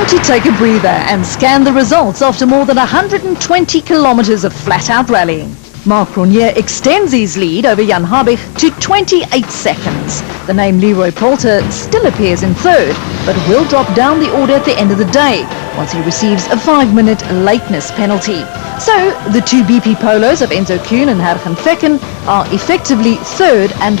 Time to take a breather and scan the results after more than 120 kilometers of flat-out rallying. Marc Renier extends his lead over Jan Habig to 28 seconds. The name Leroy Poulter still appears in third, but will drop down the order at the end of the day once he receives a 5-minute lateness penalty. So the two BP Polos of Enzo Kuhn and Hergen Fecken are effectively third and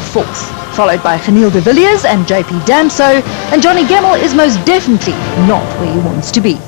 fourth, followed by Geniel de Villiers and JP Damso, and Johnny Gemmell is most definitely not where he wants to be.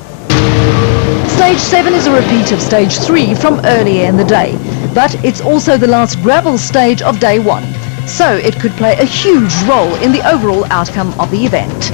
Stage 7 is a repeat of Stage 3 from earlier in the day, but it's also the last gravel stage of day 1, so it could play a huge role in the overall outcome of the event.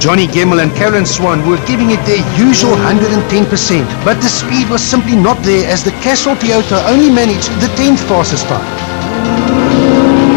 Johnny Gemmell and Karen Swan were giving it their usual 110%, but the speed was simply not there as the Castrol Toyota only managed the 10th fastest time.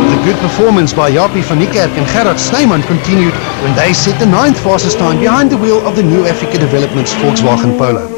The good performance by Jaapie van Niekerk and Gerard Snyman continued when they set the 9th fastest time behind the wheel of the New Africa Developments Volkswagen Polo.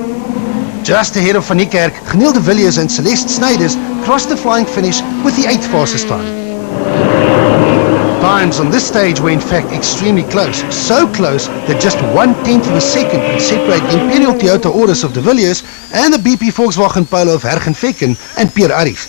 Just ahead of Van Niekerk, Geniel de Villiers and Celeste Snyders crossed the flying finish with the 8th fastest time. Times on this stage were in fact extremely close, so close that just 1/10 of a second could separate the Imperial Toyota Auris of de Villiers and the BP Volkswagen Polo of Hergen Fecken and Pierre Arif.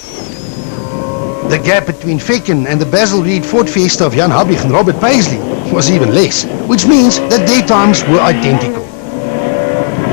The gap between Fecken and the Basil Reed Ford Fiesta of Jan Habig and Robert Paisley was even less, which means that their times were identical.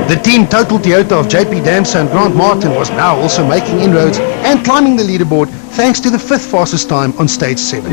The team total Toyota of JP Damso and Grant Martin was now also making inroads and climbing the leaderboard thanks to the 5th fastest time on stage 7.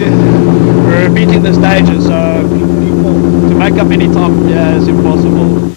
We're repeating the stages, so to make up any time is impossible.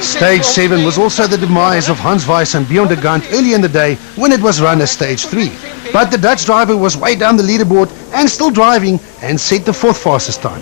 Stage 7 was also the demise of Hans Weiss and Bjorn de Gant early in the day when it was run as stage 3. But the Dutch driver was way down the leaderboard and still driving and set the 4th fastest time.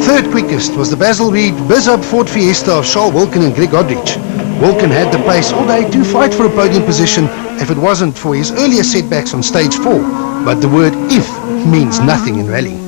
Third quickest was the Basil Reed Bizub Ford Fiesta of Charles Wilken and Greg Godrich. Wilken had the pace all day to fight for a podium position if it wasn't for his earlier setbacks on stage 4. But the word if means nothing in rallying.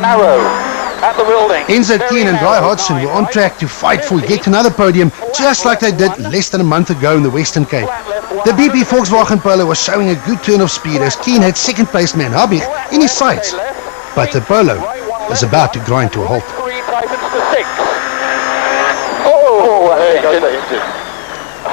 Narrow at the building. Enzo Kuhn and Guy Hodgson were on track to fight for yet another podium, just like they did less than a month ago in the Western Cape. The BP Volkswagen Polo was showing a good turn of speed as Kuhn had second place man Habig in his sights. But the Polo was about to grind to a halt.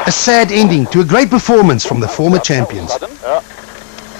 A sad ending to a great performance from the former champions.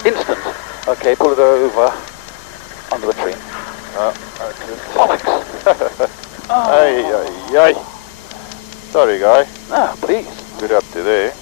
Instant. Okay, pull it over under the tree. Ay. Sorry, guy. Please. Good up to there.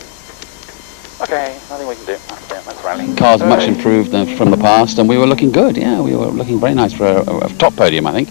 Okay, nothing we can do. That's rallying. Cars much improved from the past, and we were looking good. Yeah, we were looking very nice for a top podium, I think.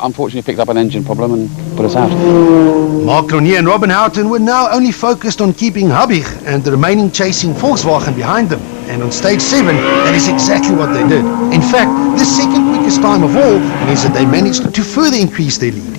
Unfortunately, picked up an engine problem and put us out. Marc Renier and Robin Houghton were now only focused on keeping Habig and the remaining chasing Volkswagen behind them. And on stage 7, that is exactly what they did. In fact, the second quickest time of all means that they managed to further increase their lead.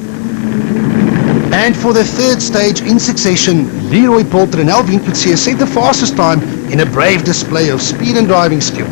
And for the third stage in succession, Leroy Poulter and Alvin Coetzee set the fastest time in a brave display of speed and driving skill.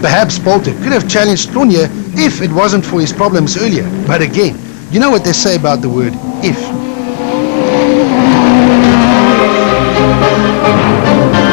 Perhaps Poulter could have challenged Renier if it wasn't for his problems earlier. But again, you know what they say about the word if.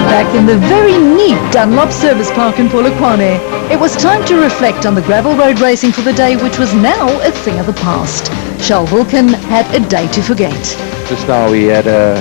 Back in the very neat Dunlop Service Park in Polokwane, it was time to reflect on the gravel road racing for the day, which was now a thing of the past. Charles Wilken had a day to forget. Just now we had a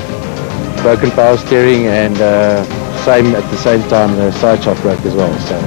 broken power steering and at the same time the side shaft broke as well. So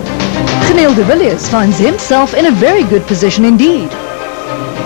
Geniel de Villiers finds himself in a very good position indeed.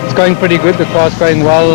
It's going pretty good. The car's going well.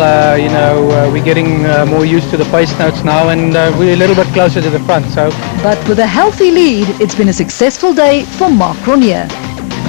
We're getting more used to the pace notes now, and we're a little bit closer to the front. So, but with a healthy lead, it's been a successful day for Marc Renier.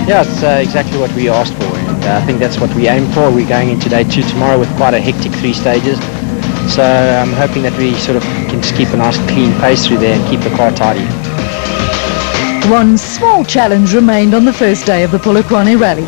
Yeah, it's exactly what we asked for, and I think that's what we aim for. We're going into day 2 tomorrow with quite a hectic 3 stages. So I'm hoping that we sort of can just keep a nice clean pace through there and keep the car tidy. One small challenge remained on the first day of the Polokwane Rally.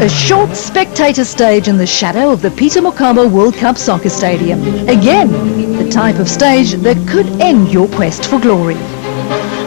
A short spectator stage in the shadow of the Peter Mokaba World Cup Soccer Stadium. Again, the type of stage that could end your quest for glory.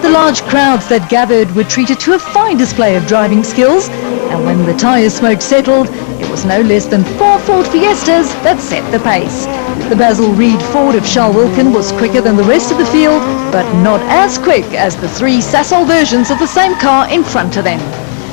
The large crowds that gathered were treated to a fine display of driving skills, and when the tyre smoke settled, it was no less than 4 Ford Fiestas that set the pace. The Basil Reed Ford of Charles Wilken was quicker than the rest of the field, but not as quick as the 3 Sasol versions of the same car in front of them.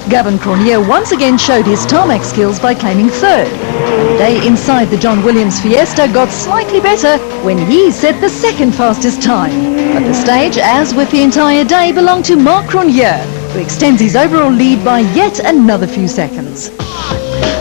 Gavin Cronje once again showed his tarmac skills by claiming third. The day inside the John Williams Fiesta got slightly better when he set the second fastest time. But the stage, as with the entire day, belonged to Mark Cronje, who extends his overall lead by yet another few seconds.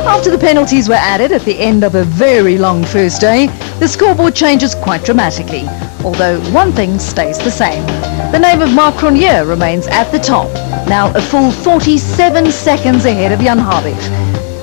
After the penalties were added at the end of a very long first day, the scoreboard changes quite dramatically, although one thing stays the same. The name of Mark Cronje remains at the top, now a full 47 seconds ahead of Jan Habig.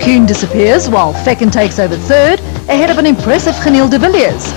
Kuhn disappears while Fecken takes over third, ahead of an impressive Geniel de Villiers.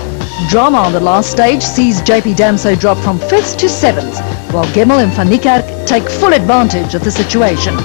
Drama on the last stage sees JP Damso drop from 5th to 7th, while Gemmel and Van Niekerk take full advantage of the situation.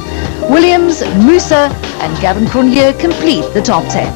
Williams, Musa and Gavin Cronje complete the top 10.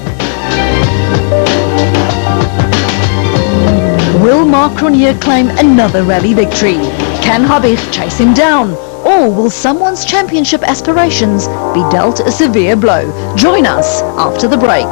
Will Mark Cronje claim another rally victory? Can Habig chase him down? Or will someone's championship aspirations be dealt a severe blow? Join us after the break.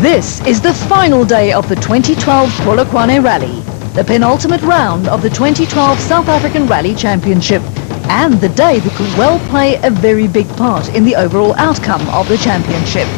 This is the final day of the 2012 Polokwane Rally, the penultimate round of the 2012 South African Rally Championship, and the day that could well play a very big part in the overall outcome of the championship.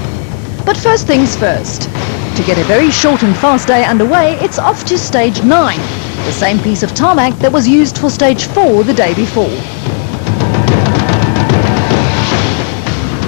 But first things first. To get a very short and fast day underway, it's off to stage 9, the same piece of tarmac that was used for stage 4 the day before.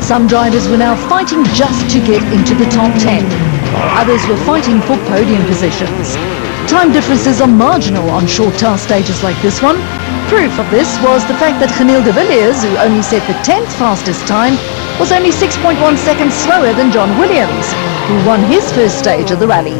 Some drivers were now fighting just to get into the top 10. Others were fighting for podium positions. Time differences are marginal on short task stages like this one. Proof of this was the fact that Geniel de Villiers, who only set the 10th fastest time, was only 6.1 seconds slower than John Williams, who won his first stage of the rally.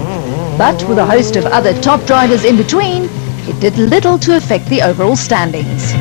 But with a host of other top drivers in between, it did little to affect the overall standings.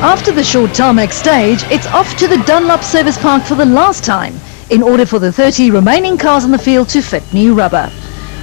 After the short tarmac stage, it's off to the Dunlop service park for the last time, in order for the 30 remaining cars in the field to fit new rubber.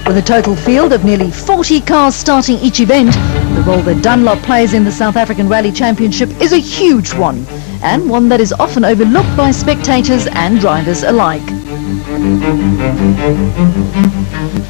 With a total field of nearly 40 cars starting each event, the role that Dunlop plays in the South African Rally Championship is a huge one, and one that is often overlooked by spectators and drivers alike.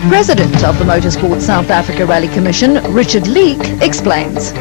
President of the Motorsport South Africa Rally Commission, Richard Leek, explains.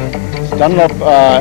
Dunlop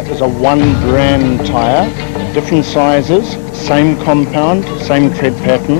is a one-brand tyre, different sizes, same compound, same tread pattern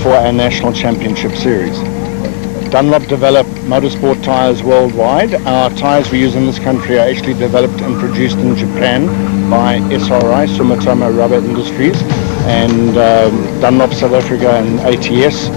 for our National Championship Series. Dunlop developed motorsport tyres worldwide. Our tyres we use in this country are actually developed and produced in Japan by SRI, Sumitomo Rubber Industries, and Dunlop South Africa and ATS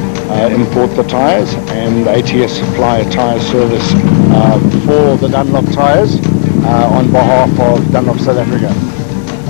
import the tyres, and ATS supply a tyre service for the Dunlop tyres on behalf of Dunlop South Africa.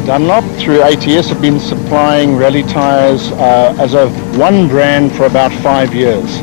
Dunlop through ATS have been supplying rally tyres as a one brand for about 5 years.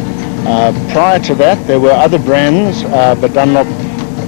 Prior to that there were other brands, but Dunlop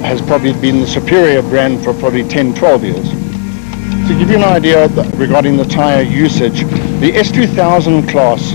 has probably been the superior brand for probably 10-12 years. To give you an idea regarding the tyre usage, the S2000 class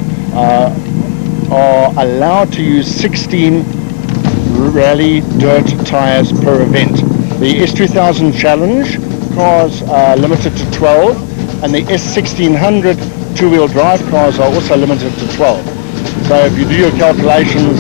are allowed to use 16 rally dirt tyres per event. The S2000 Challenge cars are limited to 12, and the S1600 two-wheel drive cars are also limited to 12. So if you do your calculations,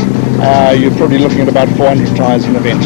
you're probably looking at about 400 tyres an event.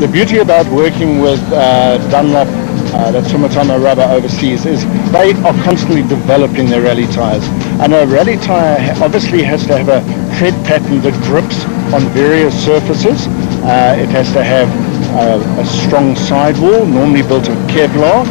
The beauty about working with Dunlop, that Sumitomo Rubber overseas, is they are constantly developing their rally tyres. And a rally tyre obviously has to have a tread pattern that grips on various surfaces. It has to have a strong sidewall, normally built of Kevlar,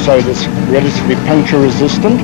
so it's relatively puncture resistant.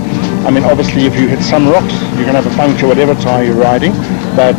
I mean, obviously if you hit some rocks, you're going to have a puncture whatever tyre you're riding, but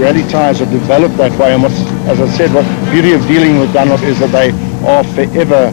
rally tyres are developed that way. And as I said, what the beauty of dealing with Dunlop is that they are forever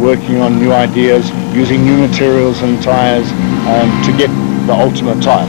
working on new ideas, using new materials and tyres to get the ultimate tyre.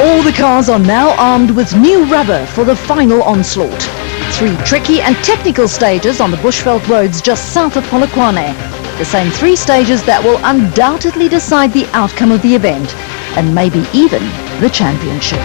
All the cars are now armed with new rubber for the final onslaught. 3 tricky and technical stages on the bushveld roads just south of Polokwane. The same 3 stages that will undoubtedly decide the outcome of the event and maybe even the championship.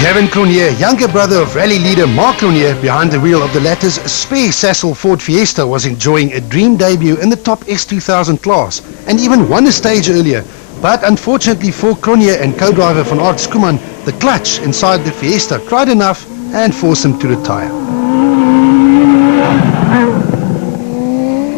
Gavin Cronje, younger brother of rally leader Mark Cronje, behind the wheel of the latter's spare Sasol Ford Fiesta, was enjoying a dream debut in the top S2000 class and even won a stage earlier. But unfortunately for Cronje and co-driver Van Aert Skuman, the clutch inside the Fiesta cried enough and forced him to retire.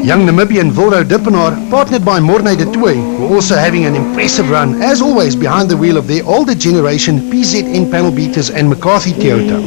Young Namibian Wildo Dippenaar, partnered by Morne de Tooy, were also having an impressive run, as always behind the wheel of their older generation PZN panel beaters and McCarthy Toyota.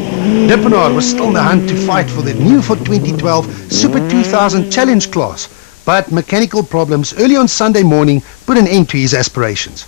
Dippenaar was still in the hunt to fight for the new for 2012 Super 2000 Challenge class, but mechanical problems early on Sunday morning put an end to his aspirations.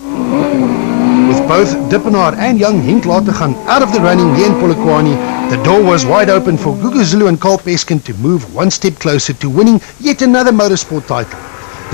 With both Dippenaar and young Henk Lategan out of the running here in Polokwane, the door was wide open for Gugu Zulu and Carl Peskin to move one step closer to winning yet another motorsport title.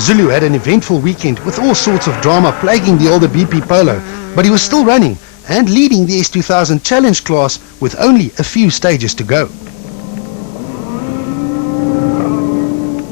Zulu had an eventful weekend with all sorts of drama plaguing the older BP Polo, but he was still running and leading the S2000 Challenge class with only a few stages to go.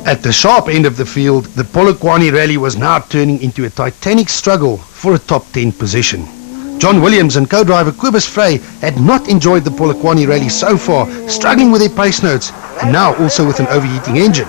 At the sharp end of the field, the Polokwane Rally was now turning into a titanic struggle for a top 10 position. John Williams and co-driver Kobus Frey had not enjoyed the Polokwane Rally so far, struggling with their pace notes and now also with an overheating engine.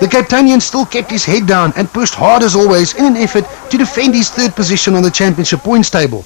The Cape Townian still kept his head down and pushed hard as always in an effort to defend his third position on the championship points table,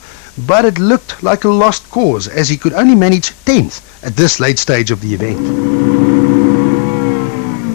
but it looked like a lost cause as he could only manage 10th at this late stage of the event.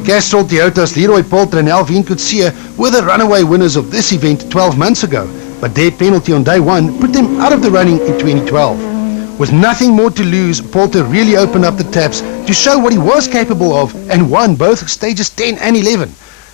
Castrol Toyota's Leroy Poulter and Alvin Coetzee were the runaway winners of this event 12 months ago, but their penalty on day one put them out of the running in 2012. With nothing more to lose, Poulter really opened up the taps to show what he was capable of and won both stages 10 and 11.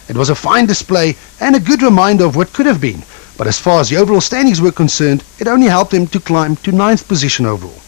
It was a fine display and a good reminder of what could have been, but as far as the overall standings were concerned, it only helped him to climb to 9th position overall.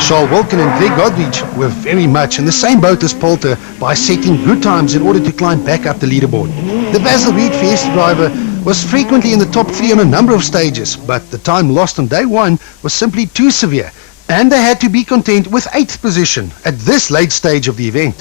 Charles Wilken and Greg Godrich were very much in the same boat as Poulter by setting good times in order to climb back up the leaderboard. The Basil Reed Fiesta driver was frequently in the top 3 on a number of stages, but the time lost on day one was simply too severe, and they had to be content with 8th position at this late stage of the event.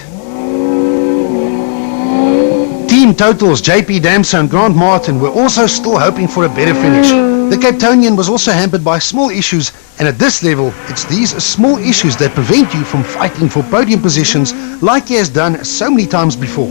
Team totals JP Damso and Grant Martin were also still hoping for a better finish. The Cape Townian was also hampered by small issues, and at this level, it's these small issues that prevent you from fighting for podium positions like he has done so many times before.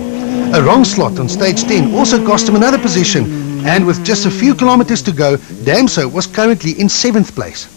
A wrong slot on stage 10 also cost him another position, and with just a few kilometers to go, Damso was currently in 7th place.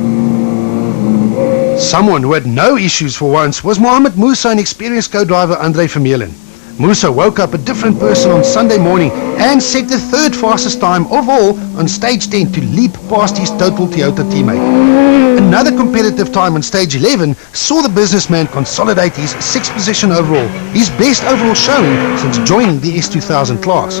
Someone who had no issues for once was Mohamed Musa and experienced co-driver Andre Vermeulen. Musa woke up a different person on Sunday morning and set the 3rd fastest time of all on stage 10 to leap past his total Toyota teammate. Another competitive time on stage 11 saw the businessman consolidate his 6th position overall, his best overall showing since joining the S2000 class.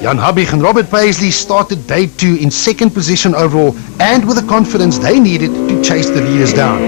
Jan Habig and Robert Paisley started day 2 in 2nd position overall and with the confidence they needed to chase the leaders down.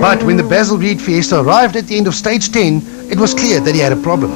But when the Basil Reed Fiesta arrived at the end of stage 10, it was clear that he had a problem.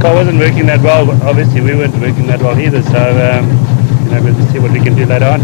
Car wasn't working that well, but obviously we weren't working that well either, so we'll see what we can do later on.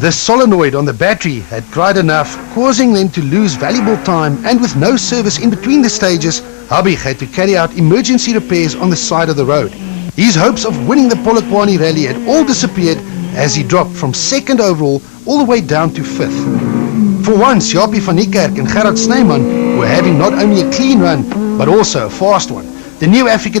The solenoid on the battery had cried enough, causing them to lose valuable time, and with no service in between the stages, Habig had to carry out emergency repairs on the side of the road. His hopes of winning the Polokwane Rally had all disappeared as he dropped from 2nd overall all the way down to 5th. For once, Japie van Niekerk and Gerard Snyman were having not only a clean run, but also a fast one. The new Africa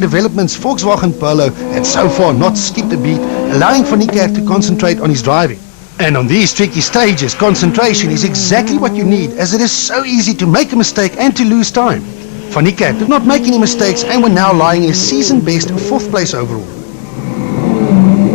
Development's Volkswagen Polo had so far not skipped a beat, allowing van Niekerk to concentrate on his driving. And on these tricky stages, concentration is exactly what you need, as it is so easy to make a mistake and to lose time. Van Niekerk did not make any mistakes and were now lying in a season-best 4th place overall.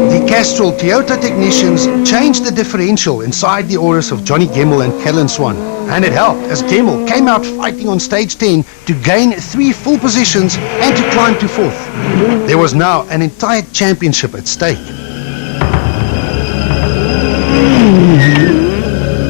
The Castrol Toyota technicians changed the differential inside the Auris of Johnny Gemmell and Callan Swan, and it helped as Gemmell came out fighting on stage 10 to gain 3 full positions and to climb to 4th. There was now an entire championship at stake.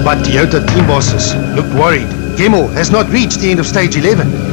But Toyota team bosses looked worried. Gemmell has not reached the end of stage 11.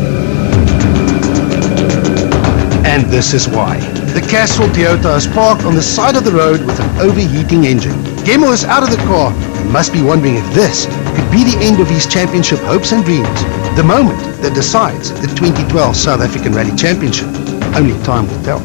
And this is why. The Castrol Toyota is parked on the side of the road with an overheating engine. Gemmell is out of the car and must be wondering if this could be the end of his championship hopes and dreams. The moment that decides the 2012 South African Rally Championship. Only time will tell.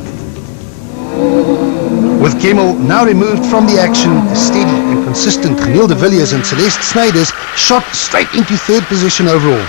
With Gemmell now removed from the action, a steady and consistent Geniel de Villiers and Celeste Snyders shot straight into third position overall.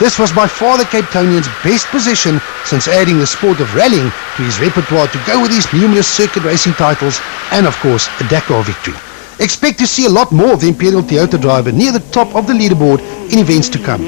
This was by far the Cape Townian's best position since adding the sport of rallying to his repertoire to go with his numerous circuit racing titles and of course a Dakar victory. Expect to see a lot more of the Imperial Toyota driver near the top of the leaderboard in events to come.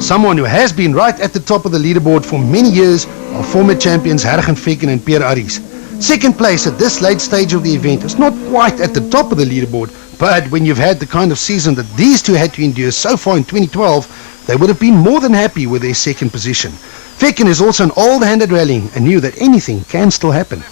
Someone who has been right at the top of the leaderboard for many years are former champions Hergen Fekken and Pierre Arries. Second place at this late stage of the event is not quite at the top of the leaderboard, but when you've had the kind of season that these two had to endure so far in 2012, they would have been more than happy with their second position. Fekken is also an old-hand at rallying and knew that anything can still happen.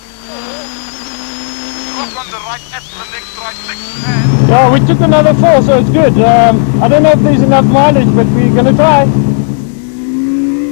Yeah, we took another 4, so it's good. I don't know if there's enough mileage, but we're going to try.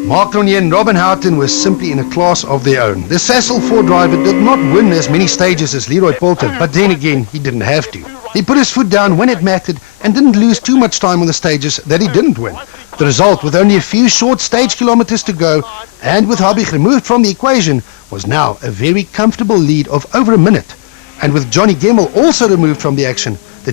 Mark Cronje and Robin Houghton were simply in a class of their own. The Sassel 4 driver did not win as many stages as Leroy Poulter, but then again, he didn't have to. He put his foot down when it mattered and didn't lose too much time on the stages that he didn't win. The result, with only a few short stage kilometers to go, and with Habig removed from the equation, was now a very comfortable lead of over a minute. And with Johnny Gemmell also removed from the action, the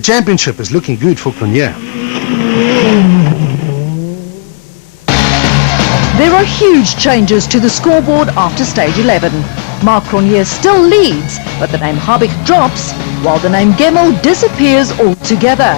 championship is looking good for Cronje. There are huge changes to the scoreboard after stage 11. Mark Cronje still leads, but the name Habig drops, while the name Gemmell disappears altogether.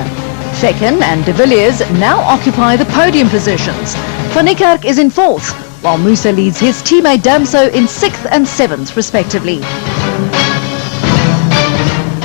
Fekken and de Villiers now occupy the podium positions. Van Niekerk is in 4th, while Musa leads his teammate Damso in 6th and 7th respectively.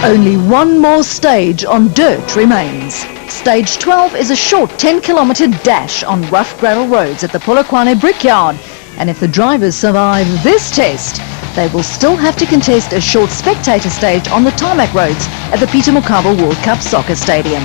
Only one more stage on dirt remains. Stage 12 is a short 10-kilometer dash on rough gravel roads at the Polokwane Brickyard. And if the drivers survive this test, they will still have to contest a short spectator stage on the tarmac roads at the Peter Mokaba World Cup Soccer Stadium.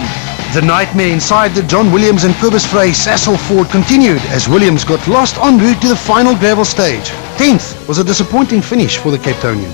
The nightmare inside the John Williams and Cobus Frey Sassel Ford continued as Williams got lost en route to the final gravel stage. 10th was a disappointing finish for the Cape Townian.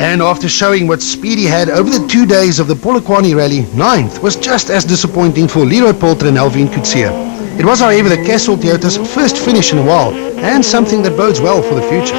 And after showing what speed he had over the 2 days of the Polokwane Rally, 9th was just as disappointing for Leroy Poulter and Alvin Coetzee. It was, however, the Castrol Toyota's first finish in a while, and something that bodes well for the future.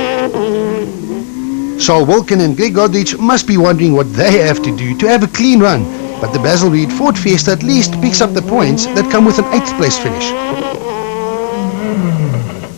Charles Wilken and Greg Godrich must be wondering what they have to do to have a clean run, but the Basil Reid Ford Fiesta at least picks up the points that come with an 8th place finish.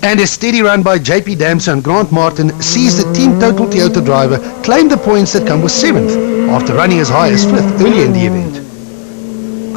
And a steady run by JP Damson and Grant Martin sees the Team Total Toyota driver claim the points that come with 7th, after running as high as 5th earlier in the event.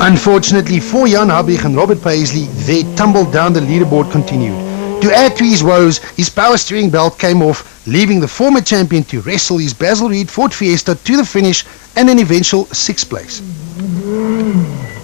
Unfortunately for Jan Habig and Robert Paisley, their tumble down the leaderboard continued. To add to his woes, his power steering belt came off, leaving the former champion to wrestle his Basil Reid Ford Fiesta to the finish and an eventual 6th place.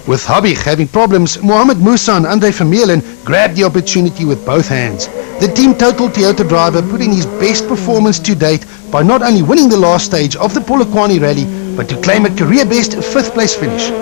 With Habig having problems, Mohamed Musa and Andre Vermeulen grabbed the opportunity with both hands. The Team Total Toyota driver put in his best performance to date by not only winning the last stage of the Polokwane Rally, but to claim a career-best 5th place finish.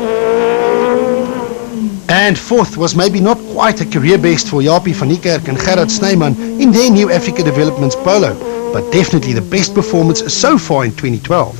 And 4th was maybe not quite a career-best for Japie van Niekerk and Gerard Snyman in their New Africa Developments Polo, but definitely the best performance so far in 2012.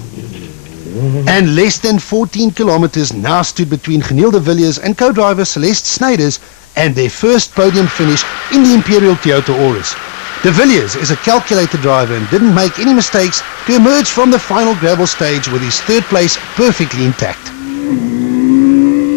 And less than 14 kilometers now stood between Geniel de Villiers and co-driver Celeste Snyders and their first podium finish in the Imperial Toyota Auris. De Villiers is a calculated driver and didn't make any mistakes to emerge from the final gravel stage with his 3rd place perfectly intact.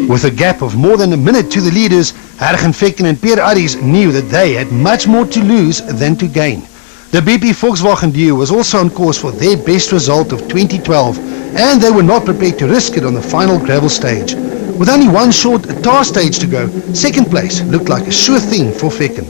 With a gap of more than a minute to the leaders, Hergen Fekken and Pierre Arries knew that they had much more to lose than to gain. The BP Volkswagen duo was also on course for their best result of 2012, and they were not prepared to risk it on the final gravel stage. With only one short tar stage to go, 2nd place looked like a sure thing for Fekken.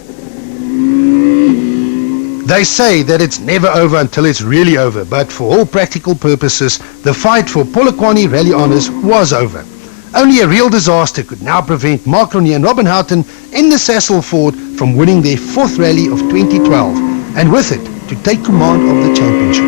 They say that it's never over until it's really over, but for all practical purposes, the fight for Polokwane Rally honours was over. Only a real disaster could now prevent Mark Cronje and Robin Houghton in the Sassel Ford from winning their 4th rally of 2012, and with it to take command of the championship.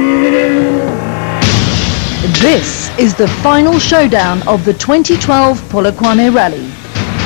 This is the final showdown of the 2012 Polokwane Rally.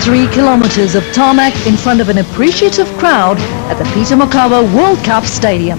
3 kilometers of tarmac in front of an appreciative crowd at the Peter Mokaba World Cup Stadium.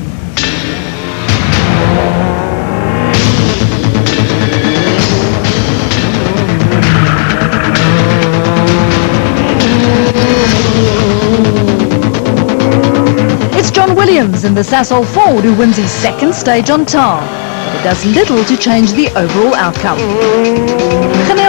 It's John Williams in the Sasol Ford who wins his second stage on tar, but it does little to change the overall outcome.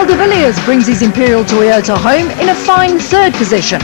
De Villiers brings his Imperial Toyota home in a fine third position.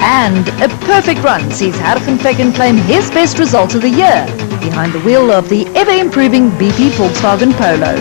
And a perfect run sees Hargenvecken claim his best result of the year, behind the wheel of the ever-improving BP Volkswagen Polo.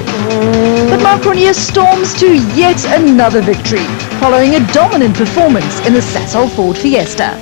But Macron storms to yet another victory, following a dominant performance in the Sasol Ford Fiesta.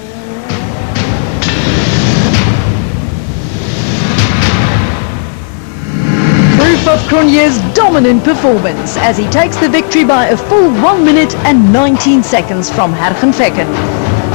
Proof of Cronje's dominant performance as he takes the victory by a full 1 minute and 19 seconds from Hargenvecken.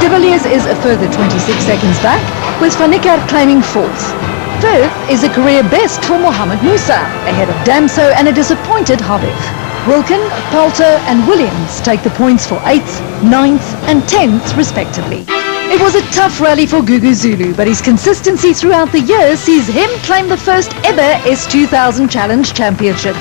De Villiers is a further 26 seconds back, with Van Niekerk claiming fourth. Fifth is a career best for Mohamed Musa, ahead of Damso and a disappointed Habich. Wilkin, Poulter and Williams take the points for 8th, 9th and 10th respectively. It was a tough rally for Gugu Zulu, but his consistency throughout the year sees him claim the first ever S2000 Challenge Championship.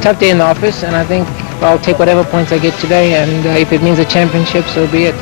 Tough day in the office, and I think I'll take whatever points I get today, and if it means a championship, so be it.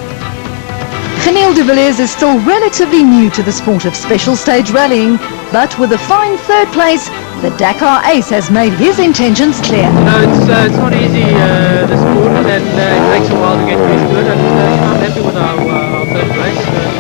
De Villiers is still relatively new to the sport of special stage rallying, but with a fine third place, the Dakar ace has made his intentions clear. No, it's not easy, the sport, and it takes a while to get used to it, and I'm happy with our third place.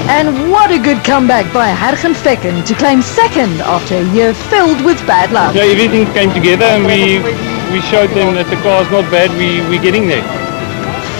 And what a good comeback by Hargenvecken to claim second after a year filled with bad luck. Yeah, everything came together and we showed them that the car's not bad, we're getting there.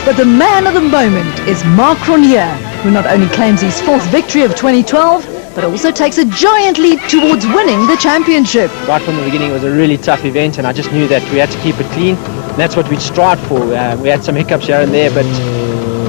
But the man of the moment is Marc Cronje, who not only claims his fourth victory of 2012, but also takes a giant leap towards winning the championship. Right from the beginning, it was a really tough event, and I just knew that we had to keep it clean. And that's what we'd strive for. We had some hiccups here and there, but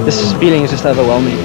this feeling is just overwhelming.